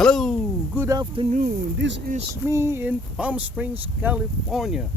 Hello, good afternoon. This is me in Palm Springs, California.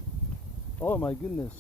Oh my goodness.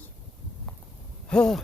Oh,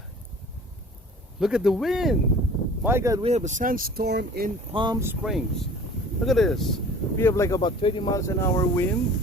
look at the wind. My God, we have a sandstorm in Palm Springs. Look at this. We have like about 30 miles an hour wind.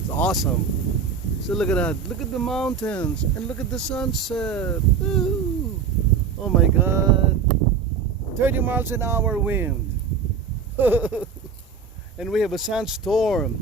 It's awesome. So look at that. Look at the mountains and look at the sunset. Ooh. Oh my God. 30 miles an hour wind. And we have a sandstorm.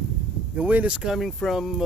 The wind is coming from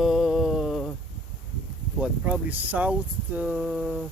probably southeast,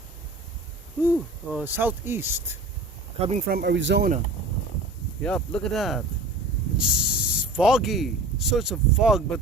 coming from Arizona. Yep, look at that. It's foggy, sorts of fog, but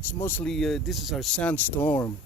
it's mostly this is our sandstorm.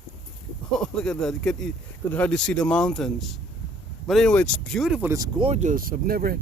Oh, look at that! You could hardly see the mountains. But anyway, it's beautiful. It's gorgeous. We've never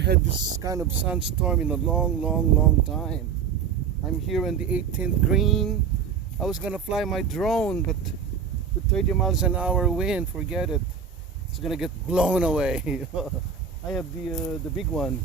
had this kind of sandstorm in a long time. I'm here in the 18th green. I was gonna fly my drone, but with 30 miles an hour wind, forget it. It's gonna get blown away. I have the big one,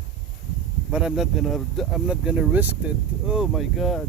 but I'm not gonna risk it. Oh my God!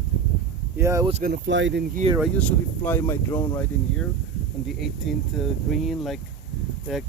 Yeah, I was gonna fly it in here. I usually fly my drone right in here on the 18th green, like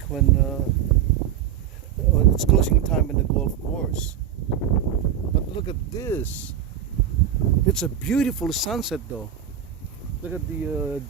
when it's closing time in the golf course. But look at this. It's a beautiful sunset though. Look at the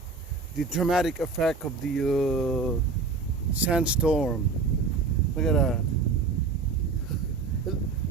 dramatic effect of the sandstorm. Look at that.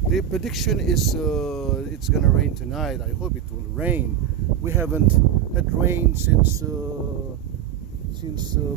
The prediction is it's gonna rain tonight. I hope it will rain. We haven't had rain since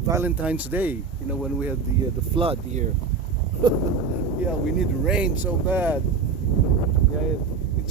Valentine's Day, you know, when we had the flood here. Yeah, we need rain so bad. Yeah, it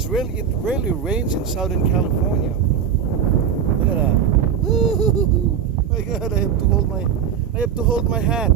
rarely rains in Southern California. Look at that. Woo! My God, I have to hold my hat.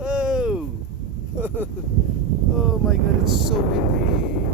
Oh, oh my God, it's so windy.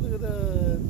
Look at that.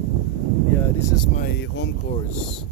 Yeah, this is my home course.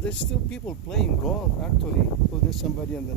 There's still people playing golf actually. Oh, there's somebody on the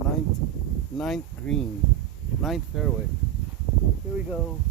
ninth green, ninth fairway. Here we go.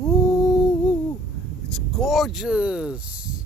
Ooh, it's gorgeous.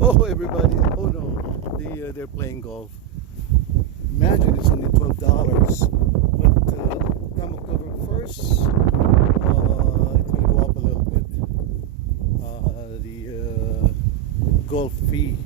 Oh, everybody. Oh no, they're playing golf. Imagine it's only $12, but come October 1st, it will go up a little bit. The golf fee.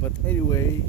But anyway,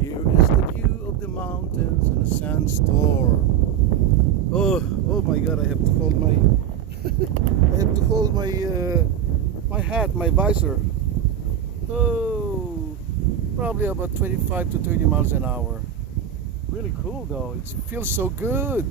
here is the view of the mountains and a sandstorm. Oh my God! I have to hold my, my hat, my visor. Oh, probably about 25 to 30 miles an hour. Really cool though. It feels so good,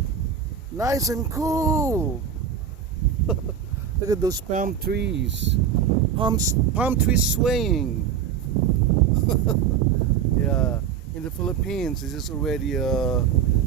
nice and cool. Look at those palm trees, palm trees swaying. Yeah, in the Philippines, this is already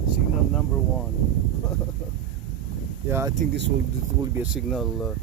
signal number 1. Yeah, I think this will be a signal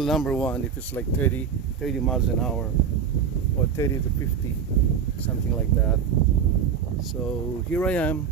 number 1 if it's like 30 miles an hour or 30 to 50, something like that. So here I am,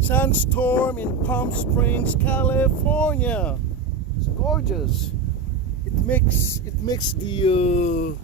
sandstorm in Palm Springs, California. It's gorgeous. It makes the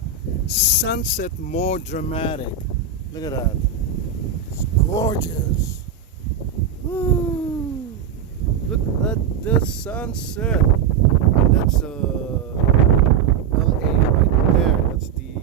sunset more dramatic. Look at that. It's gorgeous. Woo. Look at the sunset. And that's LA right there. That's the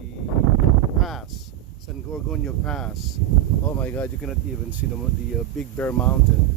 pass, San Gorgonio Pass. Oh my God, you cannot even see the Big Bear Mountain.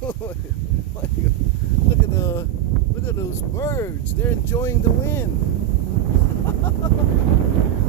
Oh my God. Look at those birds. They're enjoying the wind.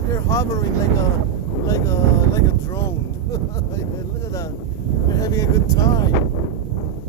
They're hovering like a drone. Look at that. They're having a good time.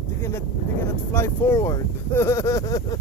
They cannot fly forward. Oh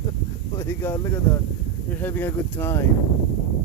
my God, look at that. They're having a good time.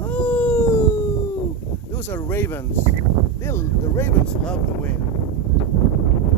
Oh, those are ravens. The ravens love the wind.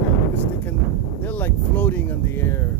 Yeah, because they're like floating on the air.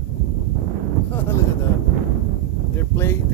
Look at that. They're playing.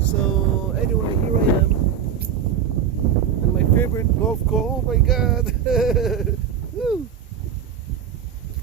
So anyway, here I am, and my favorite golf course. Oh my God! Woo!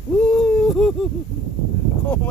Woo!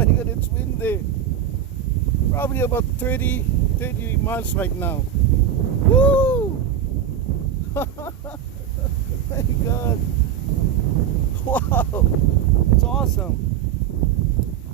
my God, it's windy. Probably about 30 miles right now. Woo! My God. Wow. It's awesome.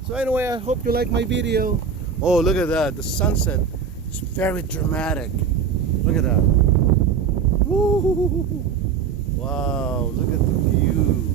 So anyway, I hope you like my video. Oh, look at that. The sunset is very dramatic. Look at that. Woo! Wow, look at the view.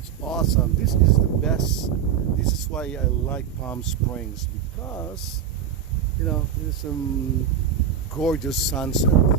It's awesome. This is the best. This is why I like Palm Springs, because you know there's some gorgeous sunset. Look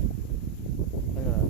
at that.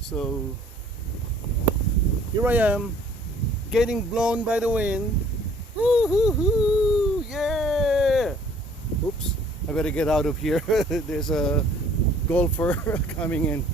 So here I am, getting blown by the wind. Woo-hoo-hoo! Yeah! Oops, I better get out of here. There's a golfer coming in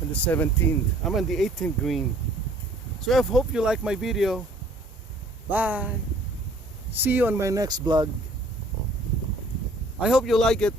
on the 17th. I'm on the 18th green. So I hope you like my video. Bye. See you on my next vlog. I hope you like it.